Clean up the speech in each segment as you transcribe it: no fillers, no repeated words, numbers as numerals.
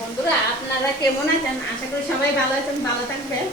বন্ধুরা আপনারা কেমন আছেন? আশা করি সবাই ভালো আছেন, ভালো থাকবেন।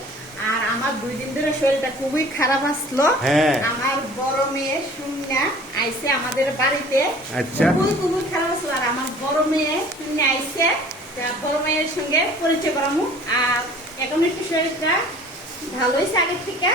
আর আমার 2 দিন ধরে শরীরটা খুবই খারাপ আসলো। আমার বড় মেয়ে শুনিয়া আইছে আমাদের বাড়িতে। আচ্ছা, খুবই খারাপ আসলো। আর আমার বড় মেয়ে শুনিয়া আইছে, বড় মেয়ের সঙ্গে পরিচয় করামু। আর এখন একটু শরীরটা ভালো হয়েছে আগের থেকে।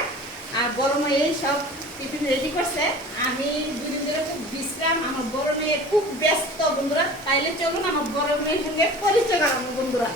আর বড় মেয়ে সব টিফিন রেডি করছে। আমি 2 দিন ধরে খুব বিশ্রাম। আমার বড় মেয়ে খুব ব্যস্ত বন্ধুরা। তাইলে চলুন আমার বড় মেয়ের সঙ্গে পরিচয় করাবো বন্ধুরা।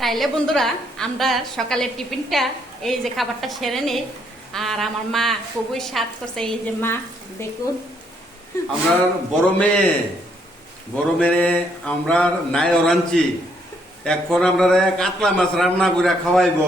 তাইলে বন্ধুরা আমরা সকালের টিফিনটা এই যে খাবারটা সেরে নিই। আর আমার মা খুবই স্বাদ করছে। এই যে মা দেখুন, আমরা বড় মেয়ে আমরা নাই রাঁধছি। এখন আমরা কাতলা মাছ রান্না করে খাওয়াইব।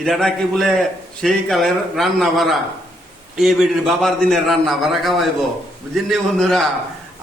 এটা নাকি বলে সেই কালের রান্না বাড়া, এই বেটির বাবার দিনের রান্না বাড়া খাওয়াইব। বুঝলেন বন্ধুরা,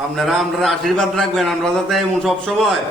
আমরা আশীর্বাদ রাখবেন। আমরা যাতে এমন সবসময়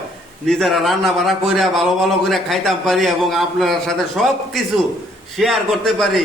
নিজেরা রান্না বাড়া করে ভালো ভালো করে খাইতাম পারি এবং আপনার সাথে সব কিছু শেয়ার করতে পারি।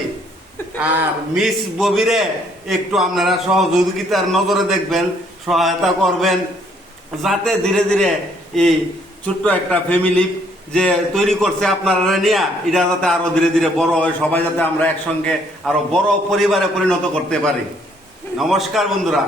আর মিস ববিরে একটু আপনারা সহযোগিতার নজরে দেখবেন, সহায়তা করবেন, যাতে ধীরে ধীরে এই ছোট্ট একটা ফ্যামিলি যে তৈরি করছে আপনারা নিয়ে, এটা যাতে আরো ধীরে ধীরে বড় হয়, সবাই যাতে আমরা একসঙ্গে আরো বড় পরিবারে পরিণত করতে পারি। নমস্কার বন্ধুরা।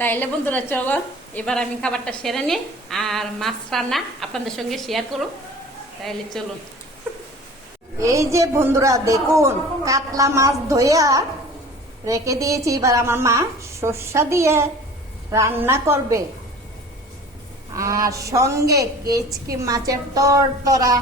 তাইলে বন্ধুরা চলো এবার আমি খাবারটা সেরে নিই আর মাছ রান্না আপনাদের সঙ্গে শেয়ার করুন। তাইলে চলুন। এই যে বন্ধুরা দেখুন, কাতলা মাছ ধোয়া রেখে দিয়েছি। এবার আমার মা সর্ষা দিয়ে রান্না করবে। আর সঙ্গে কেচকি মাছের তরতরা,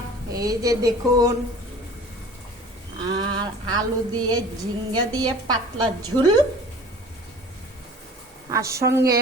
এই যে দেখুন। আর আলু দিয়ে ঝিঙ্গা দিয়ে পাতলা ঝুল। আর সঙ্গে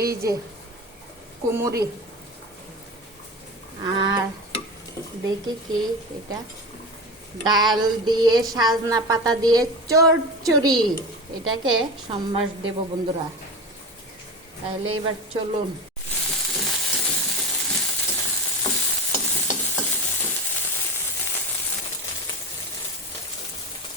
এই যে কুমুরি। আর দেখি কি এটা, ডাল দিয়ে সাজনা পাতা দিয়ে চচ্চড়ি। এটাকে সম্বাস দেব বন্ধুরা। তাহলে এবার চলুন।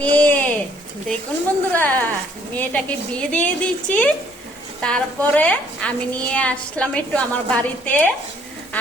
মেয়ে দেখুন বন্ধুরা, মেয়েটাকে বিয়ে দিয়ে দিচ্ছি। তারপরে আমি নিয়ে আসলাম একটু আমার বাড়িতে।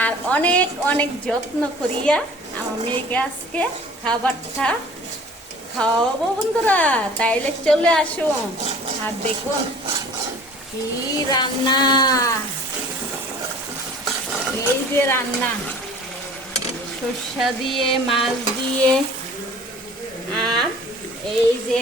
আর অনেক অনেক যত্ন করিয়া আমার মেয়েকে আজকে খাবারটা খাওয়াবো বন্ধুরা। তাইলে চলে আসুন। আর দেখুন কি রান্না, এই যে রান্না, সর্ষা দিয়ে মাছ দিয়ে, আর এই যে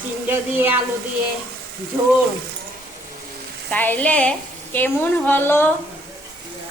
ঝিঙ্গা দিয়ে আলু দিয়ে ঝোল। তাইলে কেমন হলো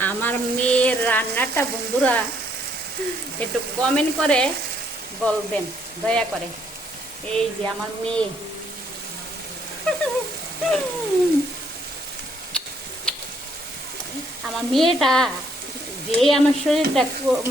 আমার মেয়ের রান্নাটা বন্ধুরা? একটু কমেন্ট করে বলবেন দয়া করে। এই যে আমার মেয়ে, আমার মেয়েটা যে আমার শরীরটা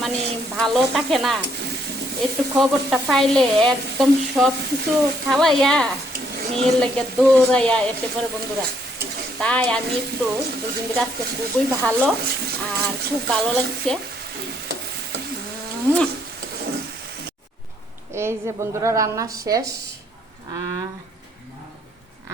মানে ভালো থাকে না, একটু খবরটা পাইলে একদম সব কিছু খাওয়াইয়া মেয়ের লেগে দৌড়াইয়া এসে পরে বন্ধুরা। তাই আমি একটু 2 দিন ধরে আজকে খুবই ভালো আর খুব ভালো লাগছে। এই যে বন্ধুরা রান্না শেষ।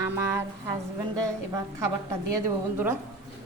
আমার হাজবেন্ডে এবার খাবারটা দিয়ে দেবো বন্ধুরা।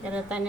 এটা তাই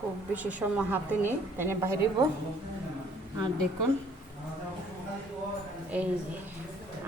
খুব বেশি সময় হাতে নেই, তাই বাইরেব। আর দেখুন এই যে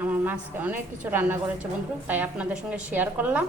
আমার মাছকে অনেক কিছু রান্না করেছে বন্ধু, তাই আপনাদের সঙ্গে শেয়ার করলাম।